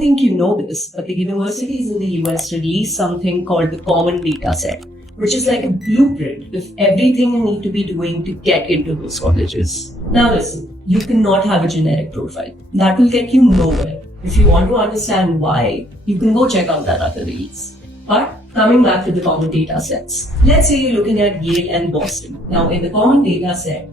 don't think you know this, but the universities in the US release something called the Common Data Set, which is like a blueprint of everything you need to be doing to get into those colleges. Now listen, you cannot have a generic profile. That will get you nowhere. If you want to understand why, you can go check out that other release. But coming back to the common data sets, let's say you're looking at Yale and Boston. Now in the common data set,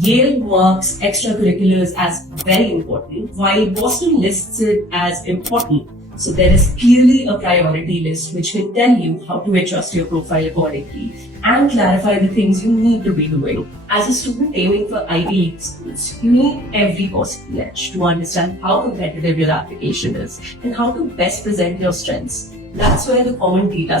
Yale marks extracurriculars as very important, while Boston lists it as important. So there is clearly a priority list which can tell you how to adjust your profile accordingly and clarify the things you need to be doing. As a student aiming for Ivy League schools, you need every possible edge to understand how competitive your application is and how to best present your strengths. That's where the common data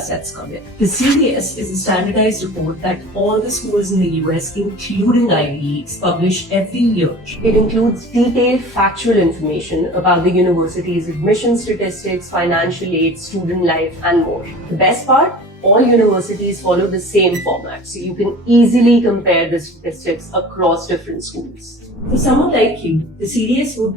sets come in. The CDS is a standardized report that all the schools in the US, including Ivy Leagues, publish every year. It includes detailed factual information about the university's admission statistics, financial aid, student life, and more. The best part? All universities follow the same format, so you can easily compare the statistics across different schools. For someone like you, the CDS would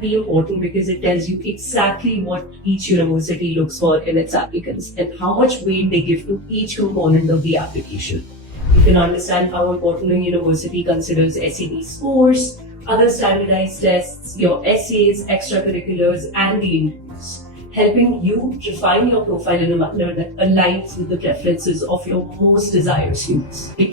be important because it tells you exactly what each university looks for in its applicants and how much weight they give to each component of the application. You can understand how important a university considers SAT scores, other standardized tests, your essays, extracurriculars, and the interviews, helping you refine your profile in a manner that aligns with the preferences of your most desired students. It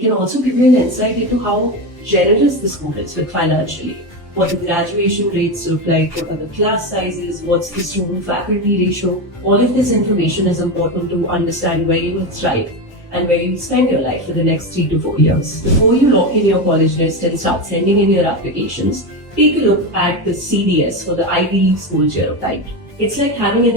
can also give you an insight into how generous the school is with financial aid, what the graduation rates look like, what are the class sizes, what's the student-faculty ratio. All of this information is important to understand where you will thrive and where you'll spend your life for the next 3 to 4 years. Before you lock in your college list and start sending in your applications, take a look at the CDS for the Ivy League school genotype. It's like having an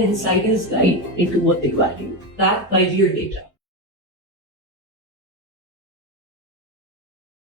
insider's guide into what they value, backed by real data.